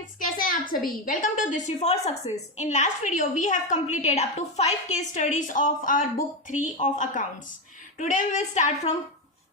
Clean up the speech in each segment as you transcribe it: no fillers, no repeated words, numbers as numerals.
Friends, कैसे हैं आप सभी। Welcome to Drishti for success. In last video we have completed up to 5 case studies of our book 3 of accounts. Today we will start from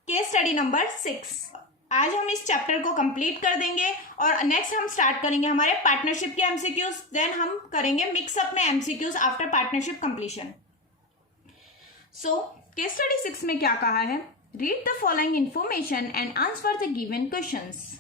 case study number 6। आज हम इस chapter को complete कर देंगे और नेक्स्ट हम स्टार्ट करेंगे हमारे पार्टनरशिप के एमसीक्यूज। देन हम करेंगे मिक्सअप में MCQs after partnership completion. So case study 6 में क्या कहा है, read the following information and answer the given questions.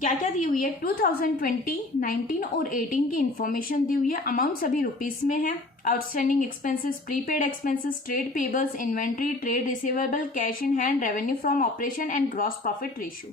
क्या क्या दी हुई है, 2020, 19 और 18 की इंफॉर्मेशन दी हुई है। अमाउंट सभी रुपीस में है। Outstanding expenses, prepaid expenses, trade payables, inventory, trade receivable, cash in hand, revenue from operation and gross profit ratio.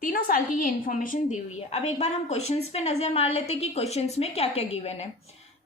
तीनों साल की ये इन्फॉर्मेशन दी हुई है। अब एक बार हम क्वेश्चंस पे नजर मार लेते हैं कि क्वेश्चंस में क्या क्या गिवन है।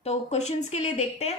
तो क्वेश्चंस के लिए देखते हैं।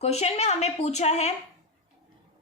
क्वेश्चन में हमें पूछा है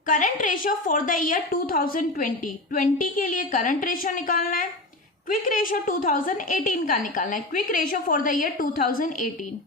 current ratio for the year 2020 के लिए करंट रेशियो निकालना है। क्विक रेशियो 2018 का निकालना है। Quick ratio for the year 2018।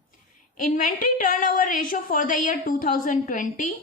Inventory turnover ratio for the year 2020।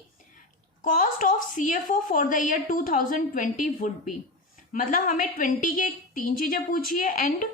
Cost of CFO for the year 2020 would be. मतलब हमें 20 के 3 चीजें पूछी है एंड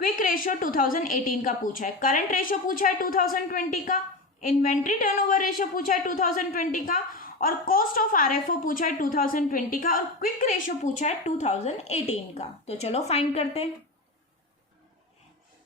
क्विक रेशियो 2018 का पूछा है। करंट रेशियो पूछा है 2020 का, इन्वेंट्री टर्नओवर रेशियो पूछा है 2020 का और कॉस्ट ऑफ आरएफओ पूछा है 2020 का और क्विक रेशियो पूछा है 2018 का। तो चलो फाइंड करते हैं।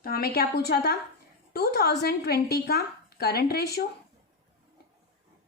तो हमें क्या पूछा था, 2020 का current ratio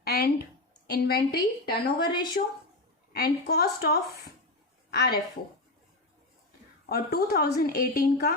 and inventory turnover ratio and cost of RFO और 2018 का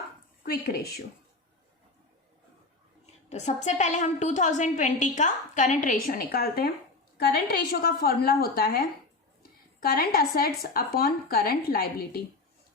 क्विक रेशियो। तो सबसे पहले हम 2020 का करंट रेशियो निकालते हैं। करंट रेशियो का फॉर्मूला होता है current assets upon current liability.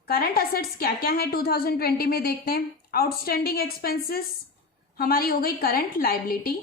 Current assets क्या क्या है 2020 में देखते हैं। आउटस्टैंडिंग एक्सपेंसेस हमारी हो गई करंट लाइबिलिटी,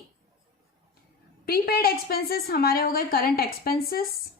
प्रीपेड एक्सपेंसेस हमारे हो गए करंट एक्सपेंसेस,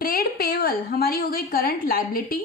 ट्रेड पेबल हमारी हो गई करंट लाइबिलिटी,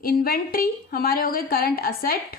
इन्वेंट्री हमारे हो गए करंट असेट,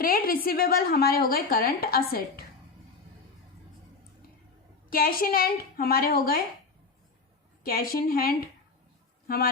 ट्रेड रिसीवेबल हमारे हो गए current asset, cash in hand हमारे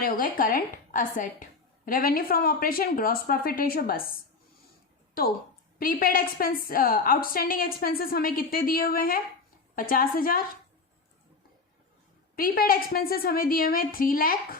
हो गए current asset, revenue from operation, gross profit ratio. बस तो प्रीपेड एक्सपेंस आउटस्टैंडिंग एक्सपेंसेस हमें कितने दिए हुए हैं, 50,000। प्रीपेड एक्सपेंसेस हमें दिए हुए हैं 3 लाख।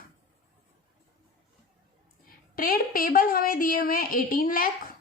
ट्रेड पेबल हमें दिए हुए हैं 18 लाख।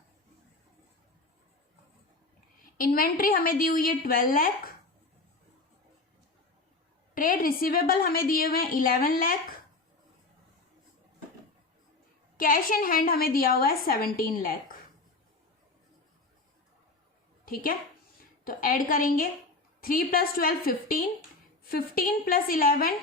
इन्वेंट्री हमें दी हुई है 12 लाख। ट्रेड रिसीवेबल हमें दिए हुए हैं 11 लाख। कैश इन हैंड हमें दिया हुआ है 17 लाख। ठीक है, तो ऐड करेंगे 3 + 12 15, 15 + 11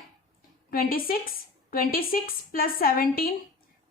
26, 26 + 17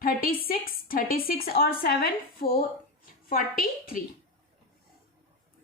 36, 36 और 7 43।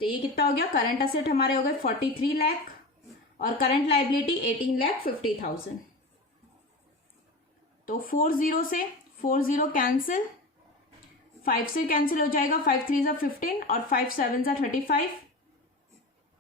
तो ये कितना हो गया, करंट असेट हमारे हो गए 43 लाख और करंट लाइबिलिटी 18,50,000। तो 40 से 40 कैंसिल, 5 से कैंसिल हो जाएगा, 5 3 = 15 और 5 7 = 35,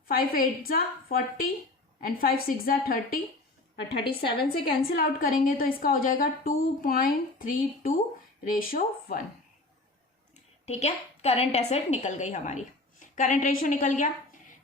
5 8 = 40 एंड 5 6 = 30 और 37 से कैंसिल आउट करेंगे तो इसका हो जाएगा 2.32:1। ठीक है, करंट एसेट निकल गई हमारी, करंट रेशियो निकल गया।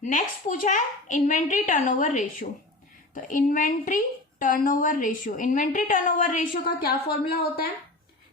नेक्स्ट पूछा है इन्वेंट्री टर्नओवर रेशियो। तो इन्वेंट्री टर्नओवर रेशियो का क्या फॉर्मूला होता है,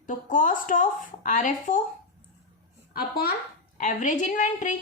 तो cost of RFO upon average inventory.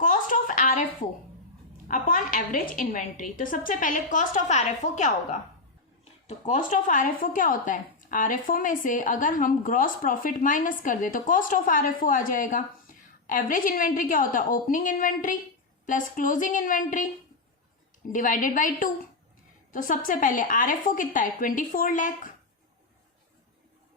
Cost of RFO upon average inventory. तो सबसे पहले कॉस्ट ऑफ आरएफओ क्या होगा, तो कॉस्ट ऑफ आरएफओ क्या होता है, आरएफओ में से अगर हम ग्रॉस प्रॉफिट माइनस कर दे तो कॉस्ट ऑफ आरएफओ आ जाएगा। एवरेज इन्वेंट्री क्या होता है, opening inventory plus closing inventory divided by 2। तो सबसे पहले आरएफओ कितना है, 24 लाख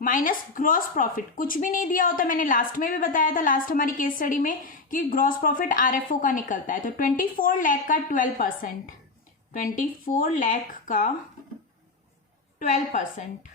माइनस ग्रॉस प्रॉफिट, कुछ भी नहीं दिया होता। मैंने लास्ट में भी बताया था, लास्ट हमारी केस स्टडी में, कि ग्रॉस प्रॉफिट आरएफओ का निकलता है। तो 24 लाख का 12%, 24 लाख का 12%,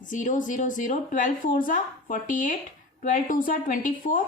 0 0 0, 12 4 = 48, 12 2 = 24,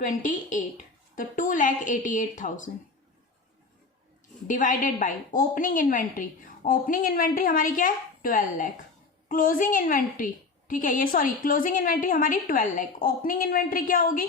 28, तो 2,88,000। Divided by opening inventory, opening inventory हमारी क्या है 12 लाख, क्लोजिंग इन्वेंट्री, ठीक है, ये सॉरी क्लोजिंग इन्वेंट्री हमारी 12 लाख, ओपनिंग इन्वेंट्री क्या होगी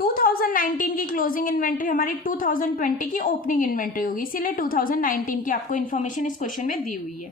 2019 की क्लोजिंग इन्वेंट्री हमारी 2020 की ओपनिंग इन्वेंट्री होगी, इसीलिए 2019 की आपको इन्फॉर्मेशन इस क्वेश्चन में दी हुई है।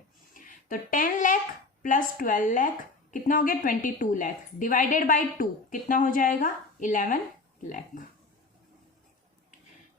तो 10 लाख प्लस 12 लाख कितना हो गया 22 लाख, डिवाइडेड बाय 2 कितना हो जाएगा 11 लाख।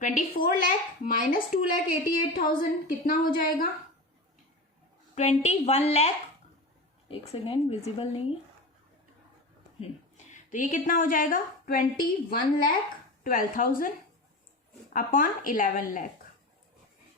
24 लाख माइनस 2,88,000 कितना हो जाएगा 21 लाख, एक सेकेंड विजिबल नहीं है, तो ये कितना हो जाएगा 21,12,000 अपॉन 11 लाख।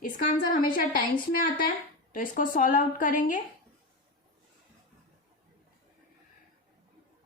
इसका आंसर हमेशा टाइम्स में आता है, तो इसको सॉल्व आउट करेंगे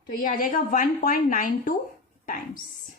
तो ये आ जाएगा 1.92 टाइम्स।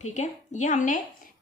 ठीक है, ये हमने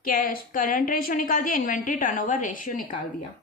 कैश करंट रेशियो निकाल दिया, इन्वेंट्री टर्नओवर रेशियो निकाल दिया।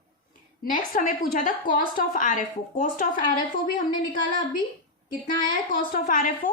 नेक्स्ट हमें पूछा था cost of RFO, cost of RFO भी हमने निकाला, अभी कितना आया है कॉस्ट ऑफ आरएफओ,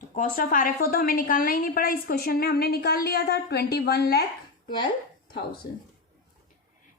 तो कॉस्ट ऑफ आरएफओ तो हमें निकालना ही नहीं पड़ा, इस क्वेश्चन में हमने निकाल लिया था 21,12,000।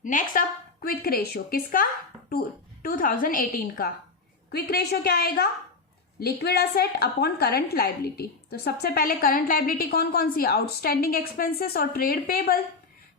नेक्स्ट अब क्विक रेशियो किसका 2018 का, क्विक रेशियो क्या आएगा liquid asset upon current liability. तो सबसे पहले करंट लायबिलिटी कौन कौन सी, आउटस्टैंडिंग एक्सपेंसेस और ट्रेड पेबल,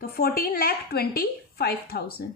तो 14,25,000।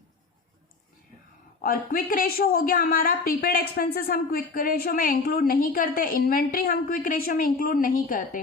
और क्विक रेशियो हो गया हमारा, प्रीपेड एक्सपेंसेस हम क्विक रेशियो में इंक्लूड नहीं करते, इन्वेंट्री हम क्विक रेशियो में इंक्लूड नहीं करते,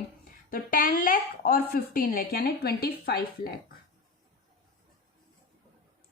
तो 10 लाख और 15 लाख यानी 25 लाख।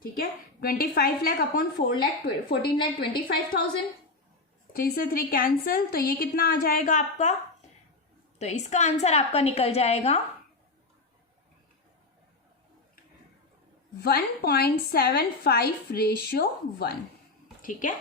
ठीक है, 25 लाख अपॉन 14,25,000, 3 से 3 कैंसिल, तो ये कितना आ जाएगा आपका, तो इसका आंसर आपका निकल जाएगा 1.75:1। ठीक है,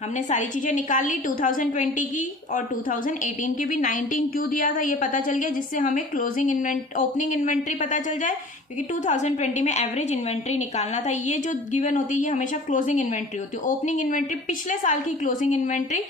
हमने सारी चीजें निकाल ली, 2020 की और 2018 की भी। 19 क्यों दिया था ये पता चल गया, जिससे हमें क्लोजिंग ओपनिंग इन्वेंट्री पता चल जाए, क्योंकि 2020 में एवरेज इन्वेंट्री निकालना था। ये जो गिवन होती है ये हमेशा क्लोजिंग इन्वेंट्री होती है, ओपनिंग इन्वेंट्री पिछले साल की क्लोजिंग इन्वेंट्री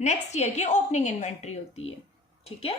नेक्स्ट ईयर की ओपनिंग इन्वेंट्री होती है। ठीक है,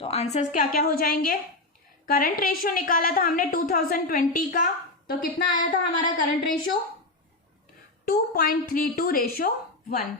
तो आंसर्स क्या क्या हो जाएंगे, करंट रेशियो निकाला था हमने 2020 का, तो कितना आया था हमारा करंट रेशियो 2.32:1।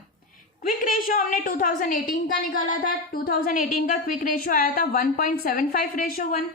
क्विक रेशियो हमने 2018 का निकाला था, 2018 का क्विक रेशियो आया था 1.75:1।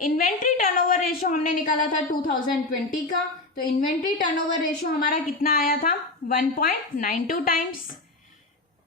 इन्वेंट्री टर्नओवर रेशियो हमने निकाला था 2020 का, तो इन्वेंट्री टर्नओवर रेशियो हमारा कितना आया था 1.92 टाइम्स।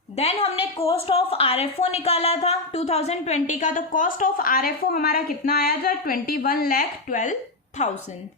देन हमने कॉस्ट ऑफ आरएफओ निकाला था 2020 का, तो कॉस्ट ऑफ आरएफओ हमारा कितना आया था 21,12,000।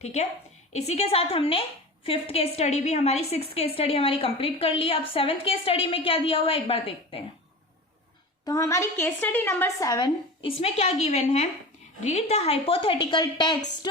ठीक है, इसी के साथ हमने 5th केस स्टडी भी हमारी 6th केस स्टडी हमारी कंप्लीट कर ली। अब 7th केस स्टडी में क्या दिया हुआ है एक बार देखते हैं। तो हमारी केस स्टडी नंबर 7, इसमें क्या गिवन है, read the hypothetical text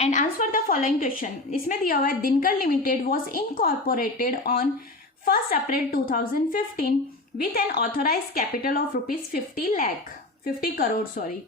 and answer the following question. इसमें दिया हुआ है Dinkar limited was incorporated on 1 April 2015 with an authorized capital of ₹50 crore,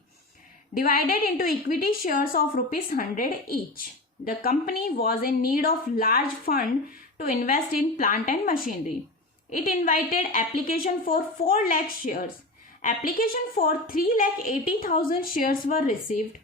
divided into equity shares of ₹100 each. The company was in need of large fund to invest in plant and machinery. It invited application for 4 lakh shares. Application for 3,80,000 shares were received.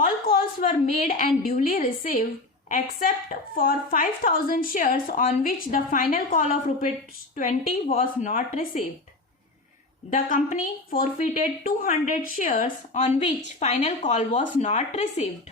All calls were made and duly received except for 5,000 shares on which the final call of ₹20 was not received. The company forfeited 200 shares on which final call was not received.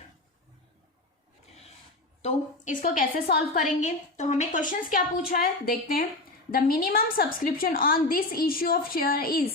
तो इसको कैसे solve करेंगे, तो हमें questions क्या पूछा है देखते हैं। The minimum subscription on this issue of share is,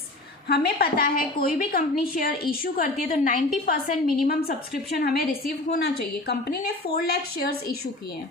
हमें पता है कोई भी कंपनी शेयर इशू करती है तो 90% मिनिमम सब्सक्रिप्शन हमें रिसीव होना चाहिए। कंपनी ने 4 लाख शेयर्स इशू किए हैं,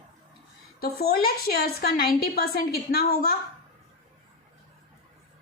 तो 4 लाख शेयर्स का 90% कितना होगा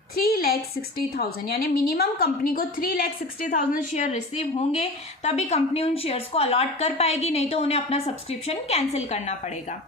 3,60,000, यानी मिनिमम कंपनी को 3,60,000 शेयर रिसीव होंगे तभी कंपनी उन शेयर्स को अलॉट कर पाएगी, नहीं तो उन्हें अपना सब्सक्रिप्शन कैंसिल करना पड़ेगा।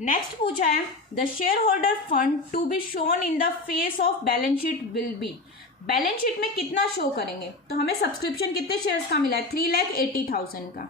नेक्स्ट पूछा है the share holder fund to be shown in the face of balance sheet will be, balance sheet में कितना शो करेंगे, तो हमें सब्सक्रिप्शन कितने शेयर्स का मिला है 3,80,000 का,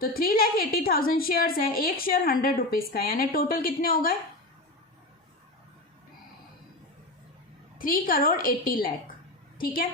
तो 3,80,000 शेयर्स है, एक शेयर 100 रुपीज का, यानी टोटल कितने हो गए 3,80,00,000। ठीक है,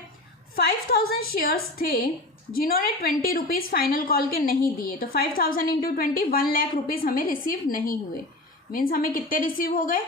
5,000 शेयर्स थे जिन्होंने 20 रुपीज़ फाइनल कॉल के नहीं दिए, तो 5000 इंटू 20 1 लाख रुपीज़ हमें रिसीव नहीं हुए। मीन्स हमें कितने रिसीव हो गए?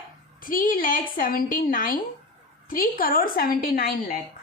3 करोड़ 79 लाख।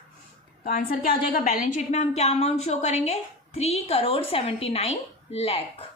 तो आंसर क्या हो जाएगा? बैलेंस शीट में हम क्या अमाउंट शो करेंगे? 3 करोड़ 79 लाख।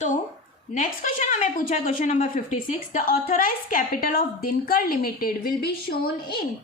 तो नेक्स्ट क्वेश्चन हमें पूछा है, question number 56, the authorise capital of Dinkar limited will be shown in.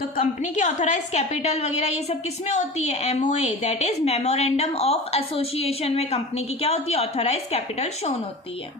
तो कंपनी की ऑथोराइज कैपिटल वगैरह ये सब किस में होती है? MOA, that is memorandum of association में कंपनी की क्या होती है? ऑथोराइज कैपिटल शोन होती है।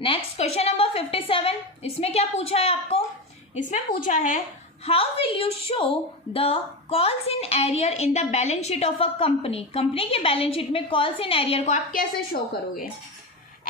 नेक्स्ट क्वेश्चन नंबर 57, इसमें क्या पूछा है आपको? इसमें पूछा है how will you show the calls in arrear in the balance sheet of a company. Company के बैलेंस शीट में कॉल्स इन एरियर को आप कैसे शो करोगे?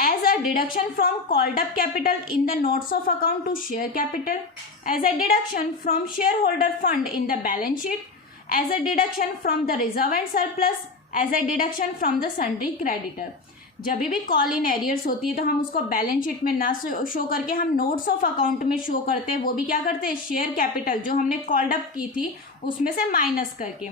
As a deduction from called up capital in the notes of account to share capital, as a deduction from share holder fund in the balance sheet, as a deduction from the reserve and surplus, as a deduction from the sundry creditor. जब भी call in arrears होती है तो हम उसको balance sheet में ना show करके हम नोट्स ऑफ अकाउंट में शो करते हैं। वो भी क्या करते हैं? शेयर कैपिटल जो हमने कॉल्ड अप की थी उसमें से माइनस करके।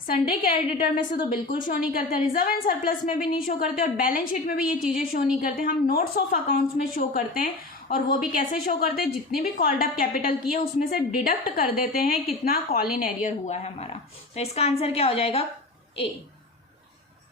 सन्ड्री क्रेडिटर में से तो बिल्कुल शो नहीं करते, रिजर्व एंड सरप्लस में भी नहीं शो करते, और बैलेंस शीट में भी ये चीज़ें शो नहीं करते। हम नोट्स ऑफ अकाउंट्स में शो करते हैं, और वो भी कैसे शो करते हैं? जितनी भी कॉल्ड अप कैपिटल की है उसमें से डिडक्ट कर देते हैं कितना कॉल इन एरियर हुआ है हमारा। तो इसका आंसर क्या हो जाएगा? A।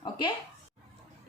ओके,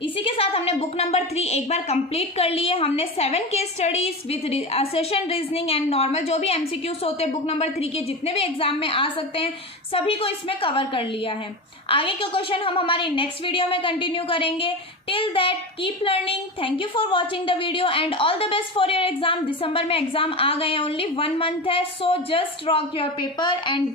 इसी के साथ हमने बुक नंबर 3 एक बार कंप्लीट कर लिए। हमने 7 case studies with assertion, reasoning and normal जो भी MCQs होते हैं बुक नंबर 3 के, जितने भी एग्जाम में आ सकते हैं, सभी को इसमें कवर कर लिया है। आगे के क्वेश्चन हम हमारे नेक्स्ट वीडियो में कंटिन्यू करेंगे। Till that keep learning. Thank you for watching the video and all the best for your exam. दिसंबर में एग्जाम आ गए हैं, ओनली 1 मंथ है, so just rock your paper and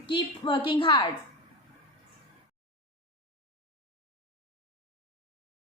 keep working hard.